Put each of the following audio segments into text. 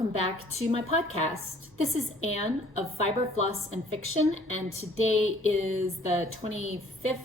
welcome back to my podcast. This is Anne of Fiber, Floss, and Fiction, and today is the 25th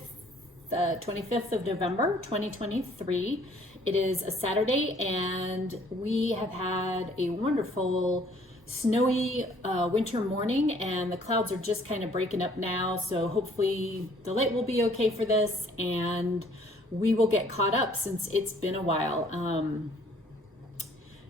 of November, 2023. It is a Saturday, and we have had a wonderful snowy winter morning, and the clouds are just kind of breaking up now, so hopefully the light will be okay for this, and we will get caught up since it's been a while.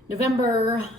November,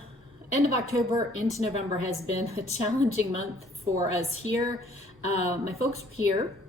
end of October into November has been a challenging month for us here. My folks were here.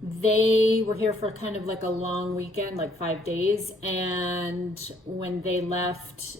They were here for kind of like a long weekend, like 5 days. And when they left,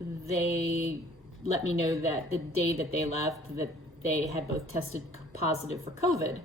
they let me know that the day that they left, that they had both tested positive for COVID.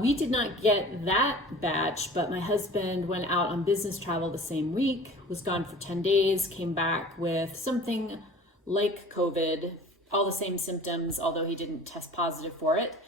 We did not get that batch, but my husband went out on business travel the same week, was gone for 10 days, came back with something like COVID, all the same symptoms, although he didn't test positive for it.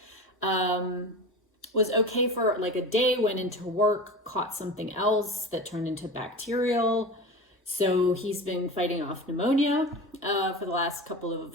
Was okay for like a day, went into work, caught something else that turned into bacterial. So he's been fighting off pneumonia for the last couple of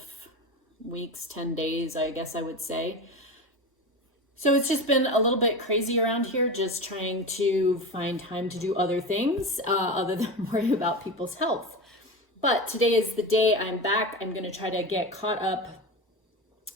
weeks, 10 days, I guess I would say. So it's just been a little bit crazy around here, just trying to find time to do other things other than worry about people's health. But today is the day I'm back. I'm going to try to get caught up,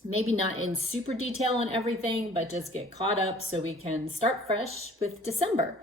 maybe not in super detail on everything, but just get caught up so we can start fresh with December.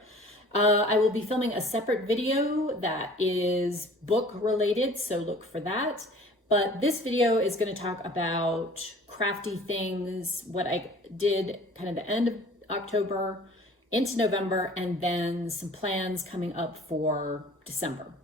I will be filming a separate video that is book related, so look for that. But this video is going to talk about crafty things, what I did kind of the end of October into November, and then some plans coming up for December.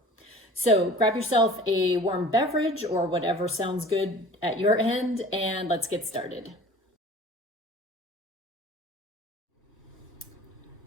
So grab yourself a warm beverage or whatever sounds good at your end, and let's get started.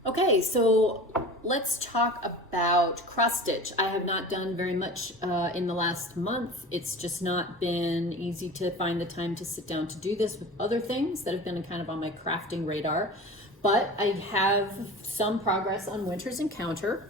Okay, so let's talk about cross stitch. I have not done very much in the last month. It's just not been easy to find the time to sit down to do this with other things that have been kind of on my crafting radar. But I have some progress on Winter's Encounter.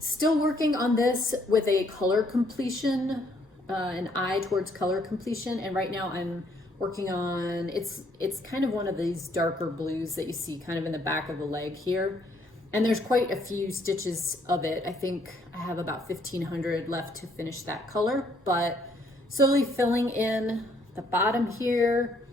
Still working on this with a color completion, an eye towards color completion. And right now I'm working on, it's kind of one of these darker blues that you see kind of in the back of the leg here. And there's quite a few stitches of it. I think I have about 1,500 left to finish that color, but slowly filling in the bottom here,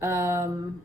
parts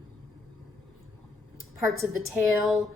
of the tail.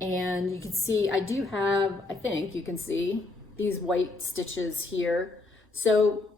And you can see, I do have, I think you can see these white stitches here. So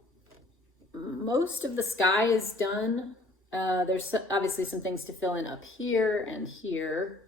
most of the sky is done. There's obviously some things to fill in up here and here,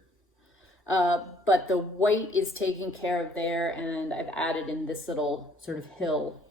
but the white is taken care of there, and I've added in this little sort of hill.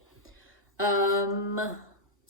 So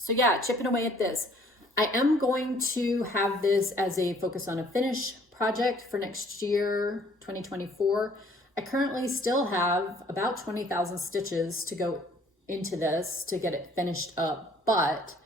yeah, chipping away at this. I am going to have this as a focus on a finish project for next year, 2024. I currently still have about 20,000 stitches to go into this to get it finished up, but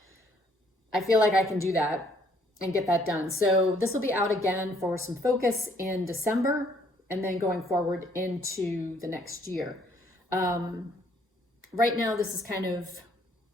I feel like I can do that and get that done. So this will be out again for some focus in December and then going forward into the next year. Right now, this is kind of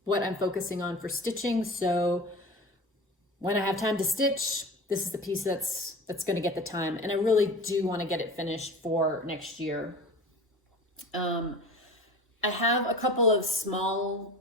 what I'm focusing on for stitching. So when I have time to stitch, this is the piece that's going to get the time. And I really do want to get it finished for next year. I have a couple of small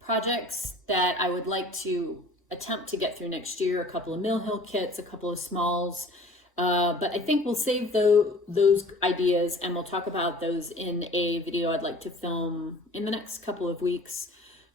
projects that I would like to attempt to get through next year, a couple of Mill Hill kits, a couple of smalls, but I think we'll save those ideas and we'll talk about those in a video I'd like to film in the next couple of weeks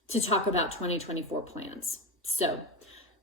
to talk about 2024 plans. So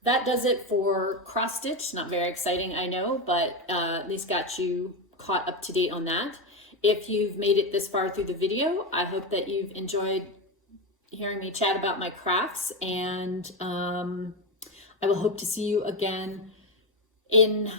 that does it for cross stitch. Not very exciting, I know, but at least got you caught up to date on that. If you've made it this far through the video, I hope that you've enjoyed hearing me chat about my crafts, and I will hope to see you again in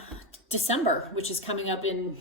December, which is coming up in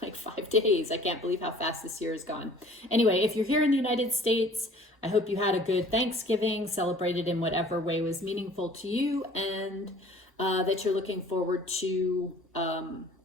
like 5 days. I can't believe how fast this year has gone. Anyway, if you're here in the United States, I hope you had a good Thanksgiving, celebrated in whatever way was meaningful to you, and that you're looking forward to a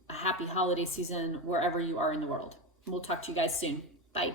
happy holiday season wherever you are in the world. We'll talk to you guys soon. Bye.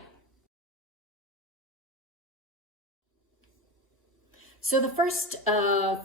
So the first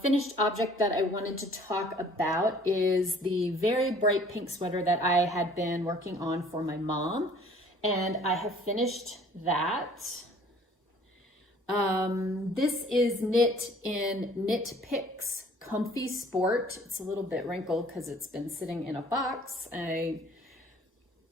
finished object that I wanted to talk about is the very bright pink sweater that I had been working on for my mom, and I have finished that. This is knit in Knit Picks Comfy Sport. It's a little bit wrinkled because it's been sitting in a box. I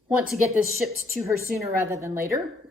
want to get this shipped to her sooner rather than later.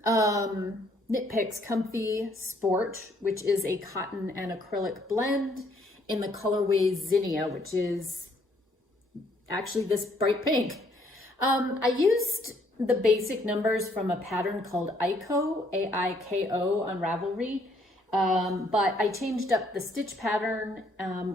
Knit Picks Comfy Sport, which is a cotton and acrylic blend in the colorway Zinnia, which is actually this bright pink. I used the basic numbers from a pattern called Aiko, A-I-K-O on Ravelry, but I changed up the stitch pattern,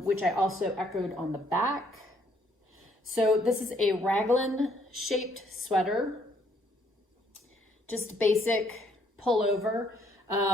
which I also echoed on the back. So this is a raglan shaped sweater, just basic pullover,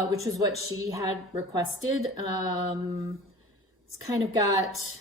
which was what she had requested. It's kind of got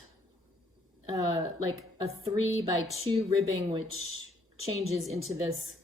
like a 3x2 ribbing, which changes into this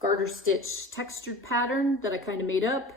garter stitch textured pattern that I kind of made up.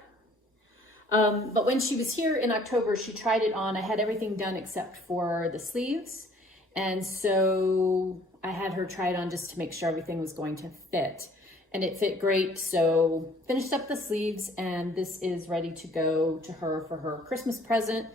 But when she was here in October, she tried it on. I had everything done except for the sleeves. And so I had her try it on just to make sure everything was going to fit. And it fit great. So finished up the sleeves, and this is ready to go to her for her Christmas present.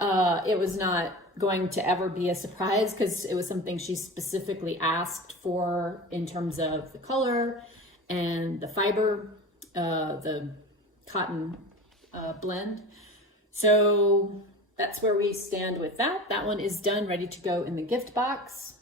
It was not going to ever be a surprise because it was something she specifically asked for in terms of the color and the fiber, the cotton blend. So that's where we stand with that. That one is done, ready to go in the gift box.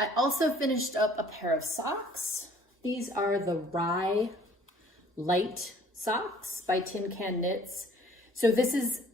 I also finished up a pair of socks. These are the Rye Light Socks by Tin Can Knits. So this is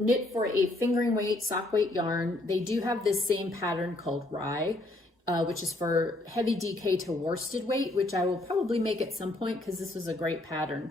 knit for a fingering weight, sock weight yarn. They do have this same pattern called Rye, which is for heavy DK to worsted weight, which I will probably make at some point because this was a great pattern.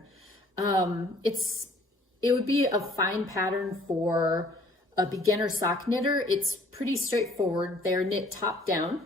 It would be a fine pattern for a beginner sock knitter. It's pretty straightforward. They're knit top down.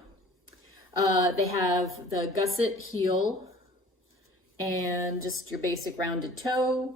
They have the gusset heel and just your basic rounded toe.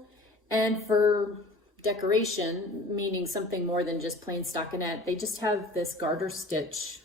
And for decoration, meaning something more than just plain stockinette, they just have this garter stitch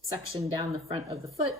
section down the front of the foot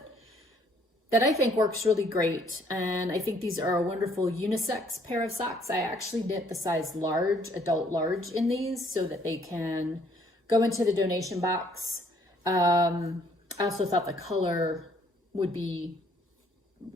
that I think works really great. And I think these are a wonderful unisex pair of socks. I actually knit the size large, adult large in these so that they can go into the donation box. I also thought the color would be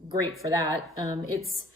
great for that. It's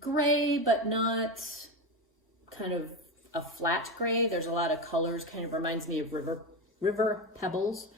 gray, but not kind of a flat gray. There's a lot of colors, kind of reminds me of river pebbles.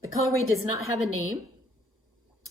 The colorway does not have a name,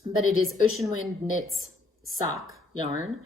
but it is Ocean Wind Knits sock yarn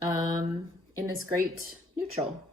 in this great neutral.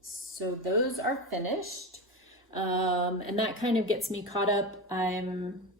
So those are finished. And that kind of gets me caught up. I'm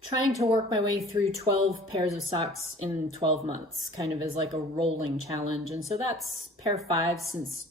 trying to work my way through 12 pairs of socks in 12 months, kind of as like a rolling challenge. And so that's pair 5 since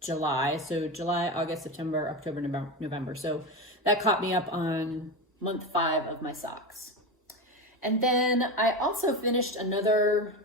July. So July, August, September, October, November. So that caught me up on month 5 of my socks. And then I also finished another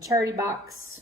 charity box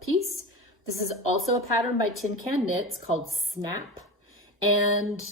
piece. This is also a pattern by Tin Can Knits called Snap. And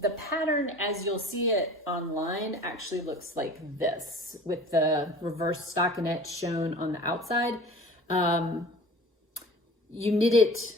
the pattern, as you'll see it online, actually looks like this with the reverse stockinette shown on the outside. You knit it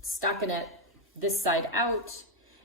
stockinette this side out,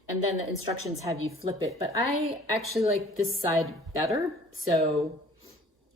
and then the instructions have you flip it. But I actually like this side better. So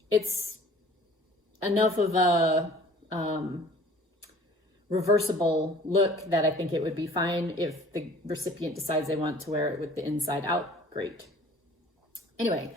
it's enough of a reversible look that I think it would be fine if the recipient decides they want to wear it with the inside out. Great. Anyway,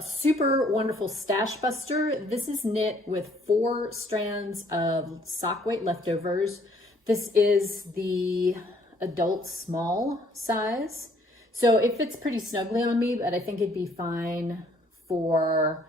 super wonderful stash buster. This is knit with 4 strands of sock weight leftovers. This is the adult small size. So it fits pretty snugly on me, but I think it'd be fine for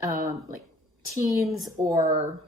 like teens or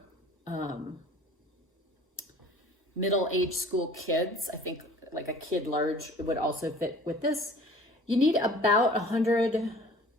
middle-aged school kids. I think like a kid large would also fit with this. You need about 100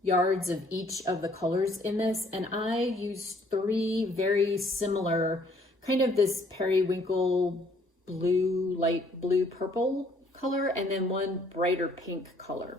yards of each of the colors in this, and I used 3 very similar, kind of this periwinkle blue, light blue, purple color, and then 1 brighter pink color.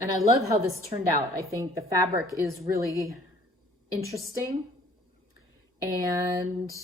And I love how this turned out. I think the fabric is really interesting, and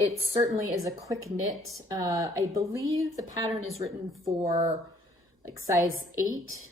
it certainly is a quick knit. I believe the pattern is written for like size 8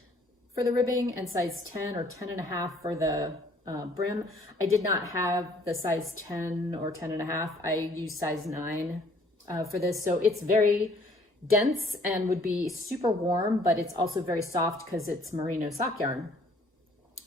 for the ribbing and size 10 or 10.5 for the brim. I did not have the size 10 or 10.5. I used size 9 for this. So it's very dense and would be super warm, but it's also very soft because it's merino sock yarn.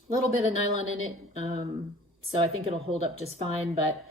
A little bit of nylon in it, so I think it'll hold up just fine, but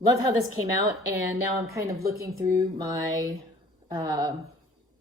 love how this came out. And now I'm kind of looking through my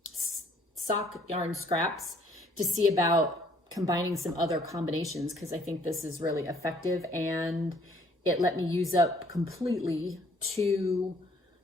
sock yarn scraps to see about combining some other combinations, because I think this is really effective, and it let me use up completely 2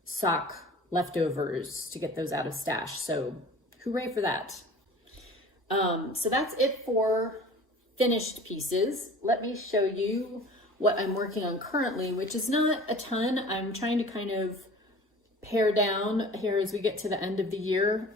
sock leftovers to get those out of stash. So hooray for that. So that's it for finished pieces. Let me show you what I'm working on currently, which is not a ton. I'm trying to kind of pare down here as we get to the end of the year.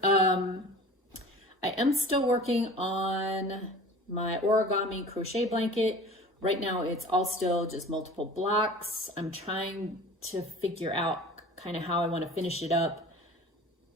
I am still working on my origami crochet blanket. Right now it's all still just multiple blocks. I'm trying to figure out kind of how I want to finish it up,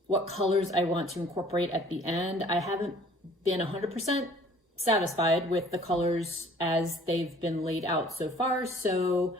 what colors I want to incorporate at the end. I haven't been 100% satisfied with the colors as they've been laid out so far. So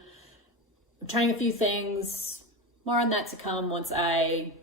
I'm trying a few things, more on that to come once I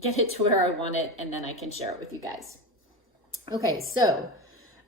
get it to where I want it, and then I can share it with you guys. Okay, so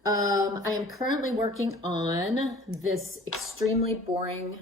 I am currently working on this extremely boring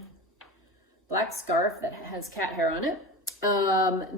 black scarf that has cat hair on it.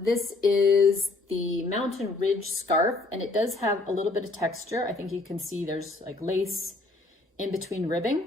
This is the Mountain Ridge scarf, and it does have a little bit of texture. I think you can see there's like lace in between ribbing.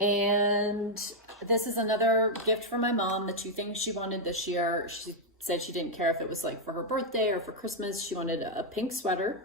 And this is another gift from my mom. The 2 things she wanted this year, she said she didn't care if it was like for her birthday or for Christmas. She wanted a pink sweater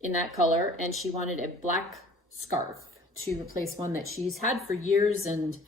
in that color, and she wanted a black scarf to replace one that she's had for years. And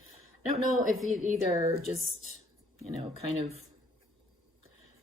I don't know if it either just, you know, kind of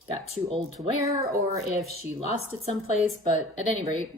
got too old to wear, or if she lost it someplace, but at any rate,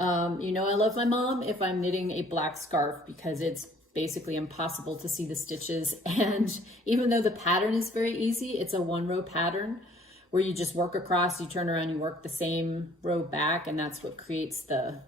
you know, I love my mom if I'm knitting a black scarf, because it's basically impossible to see the stitches. And even though the pattern is very easy, it's a 1-row pattern where you just work across, you turn around, you work the same row back, and that's what creates the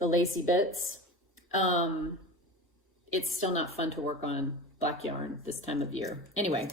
lacy bits. It's still not fun to work on black yarn this time of year. Anyway,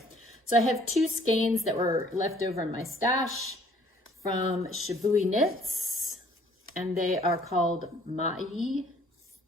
so I have 2 skeins that were left over in my stash from Shibui Knits, and they are called Mai,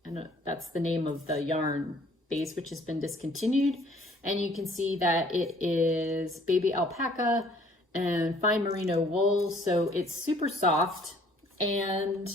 and that's the name of the yarn base, which has been discontinued. And you can see that it is baby alpaca and fine merino wool, so it's super soft, and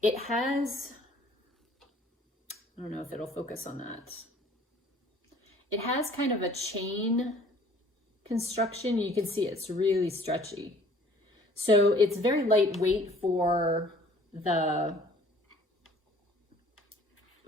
it has, I don't know if it'll focus on that. It has kind of a chain construction. You can see it's really stretchy. So it's very lightweight for the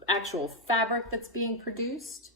actual fabric that's being produced.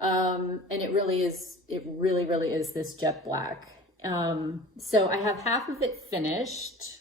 And it really is this jet black. So I have half of it finished,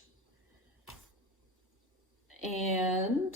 and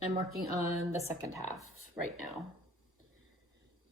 I'm working on the second half right now.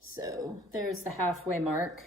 So there's the halfway mark.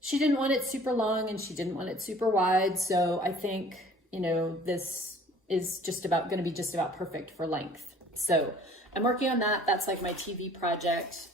She didn't want it super long and she didn't want it super wide. So I think, you know, this is just about going to be just about perfect for length. So I'm working on that. That's like my TV project,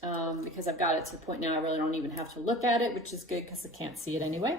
because I've got it to the point now I really don't even have to look at it, which is good because I can't see it anyway.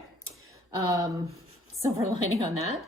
Silver lining on that.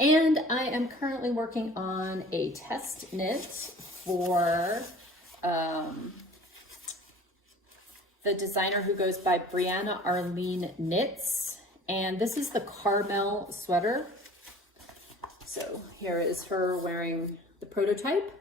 And I am currently working on a test knit for the designer who goes by Brianna Arlene Knits. And this is the Carmel sweater. So here is her wearing the prototype.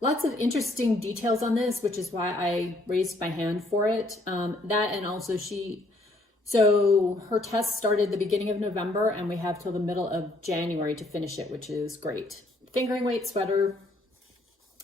Lots of interesting details on this, which is why I raised my hand for it. That, and also so her test started the beginning of November, and we have till the middle of January to finish it, which is great fingering weight sweater.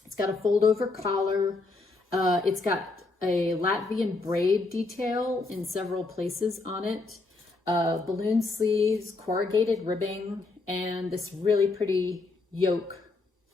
It's got a fold over collar. It's got a Latvian braid detail in several places on it. Balloon sleeves, corrugated ribbing, and this really pretty yoke,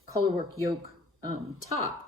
colorwork yoke top.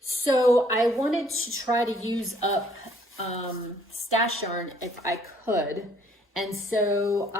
So I wanted to try to use up stash yarn if I could. And so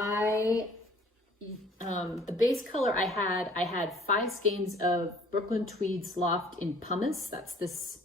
the base color I had 5 skeins of Brooklyn Tweeds Loft in pumice. That's this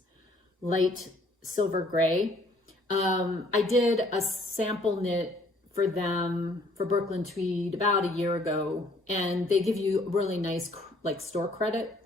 light silver gray. I did a sample knit for them for Brooklyn Tweed about a year ago, and they give you really nice like store credit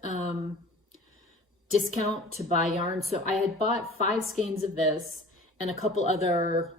discount to buy yarn. So I had bought 5 skeins of this and a couple other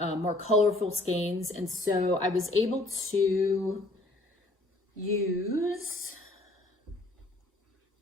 more colorful skeins, and so I was able to use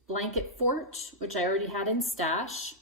Blanket Fort, which I already had in stash,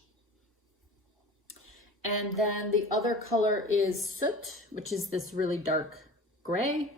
and then the other color is Soot, which is this really dark gray,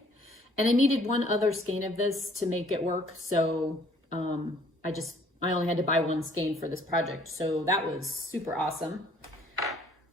and I needed one other skein of this to make it work, so I only had to buy 1 skein for this project, so that was super awesome.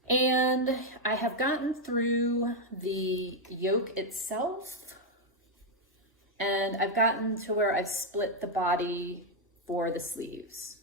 And I have gotten through the yoke itself, and I've gotten to where I've split the body for the sleeves.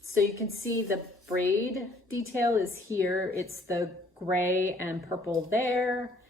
So you can see the braid detail is here. It's the gray and purple there,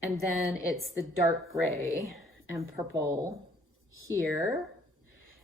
and then it's the dark gray and purple here.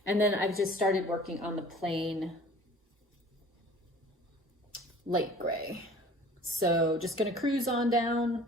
And then I've just started working on the plain light gray. So just gonna cruise on down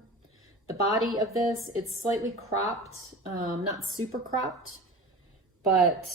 the body of this. It's slightly cropped, not super cropped, but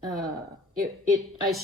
I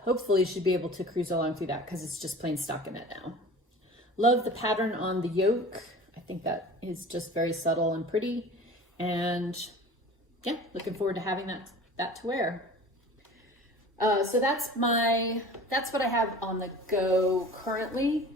hopefully should be able to cruise along through that because it's just plain stockinette now. Love the pattern on the yoke. I think that is just very subtle and pretty. And yeah, looking forward to having that to wear. So that's what I have on the go currently.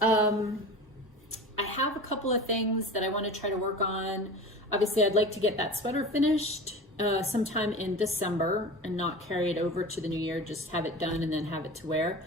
I have a couple of things that I want to try to work on. Obviously, I'd like to get that sweater finished sometime in December and not carry it over to the new year, just have it done and then have it to wear.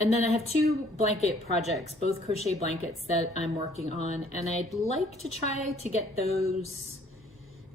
And then I have 2 blanket projects, both crochet blankets that I'm working on, and I'd like to try to get those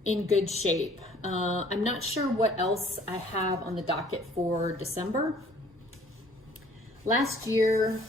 in good shape. I'm not sure what else I have on the docket for December. Last year,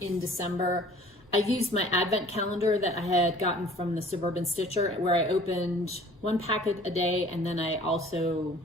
in December, I used my advent calendar that I had gotten from the Suburban Stitcher, where I opened 1 packet a day, and then I also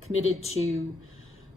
committed to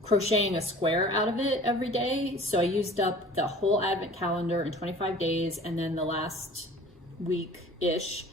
crocheting a square out of it every day. So I used up the whole advent calendar in 25 days, and then the last week-ish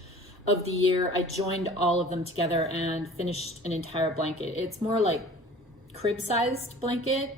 of the year, I joined all of them together and finished an entire blanket. It's more like crib-sized blanket,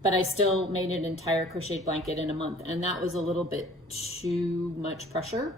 but I still made an entire crocheted blanket in a month, and that was a little bit too much pressure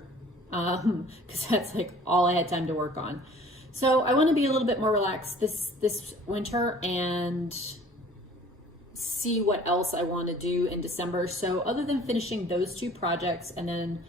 because that's all I had time to work on. So I want to be a little bit more relaxed this winter and see what else I want to do in December. So other than finishing those 2 projects and then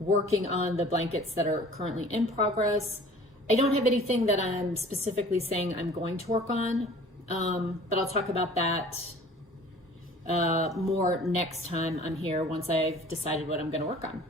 working on the blankets that are currently in progress, I don't have anything that I'm specifically saying I'm going to work on, but I'll talk about that more next time I'm here once I've decided what I'm going to work on.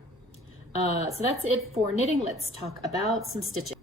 So that's it for knitting. Let's talk about some stitching.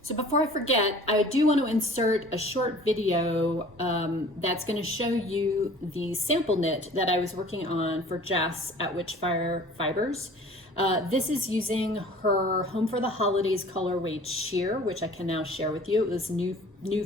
So before I forget, I do want to insert a short video that's going to show you the sample knit that I was working on for Jess at Witchfire Fibers. This is using her Home for the Holidays colorway sheer, which I can now share with you. It was new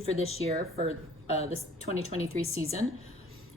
for this year, for this 2023 season.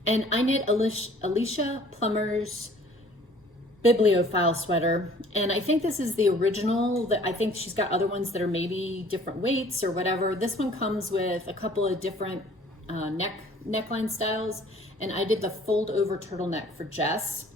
And I knit Alicia Plummer's Bibliophile Sweater, and I think this is the original. I think she's got other ones that are maybe different weights or whatever. This one comes with a couple of different neckline styles, and I did the fold over turtleneck for Jess.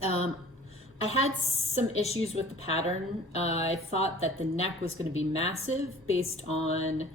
I had some issues with the pattern. I thought that the neck was going to be massive based on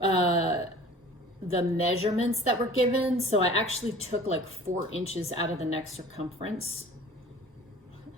the measurements that were given, so I actually took 4 inches out of the neck circumference,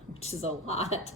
which is a lot,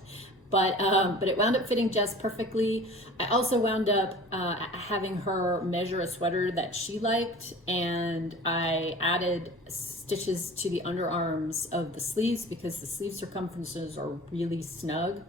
but it wound up fitting Jess perfectly. I also wound up having her measure a sweater that she liked, and I added stitches to the underarms of the sleeves because the sleeve circumferences are really snug,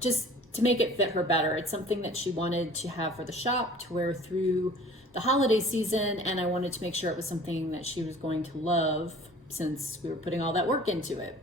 just to make it fit her better. It's something that she wanted to have for the shop to wear through the holiday season, and I wanted to make sure it was something that she was going to love since we were putting all that work into it.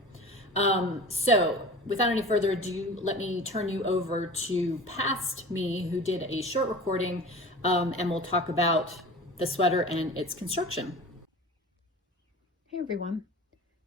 So without any further ado, let me turn you over to past me, who did a short recording, and we'll talk about the sweater and its construction. Hey everyone,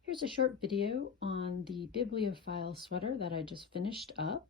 here's a short video on the Bibliophile sweater that I just finished up.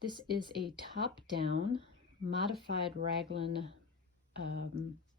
This is a top-down modified raglan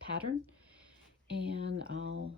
pattern, and I'll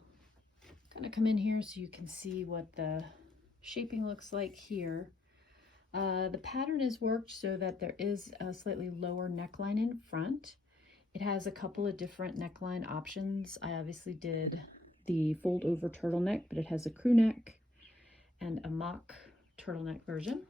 kind of come in here so you can see what the shaping looks like here. The pattern is worked so that there is a slightly lower neckline in front. It has a couple of different neckline options. I obviously did the fold over turtleneck, but it has a crew neck and a mock turtleneck version.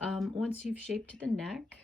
Once you've shaped the neck,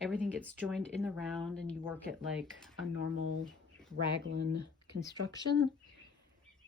everything gets joined in the round and you work it like a normal raglan construction.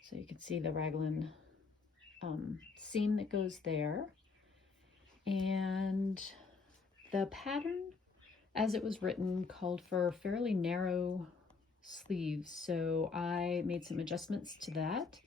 So you can see the raglan seam that goes there. And the pattern, as it was written, called for fairly narrow sleeves. So I made some adjustments to that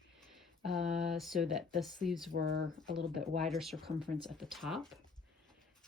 so that the sleeves were a little bit wider circumference at the top.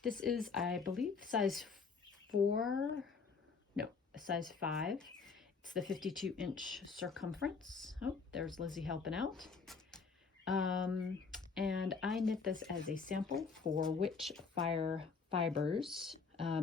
This is, I believe, size 5. It's the 52-inch circumference. Oh, there's Lizzie helping out. And I knit this as a sample for Witchfire Fibers.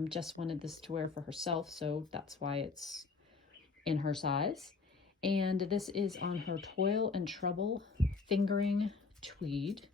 Jess wanted this to wear for herself, so that's why it's in her size. And this is on her Toil and Trouble fingering tweed,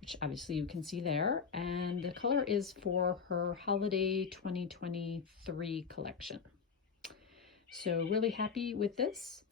which obviously you can see there. And the color is for her Holiday 2023 collection. So really happy with this.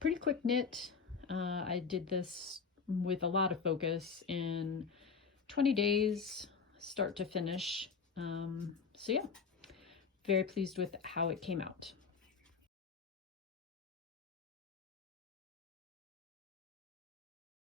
Pretty quick knit. I did this with a lot of focus in 20 days, start to finish. So yeah, very pleased with how it came out.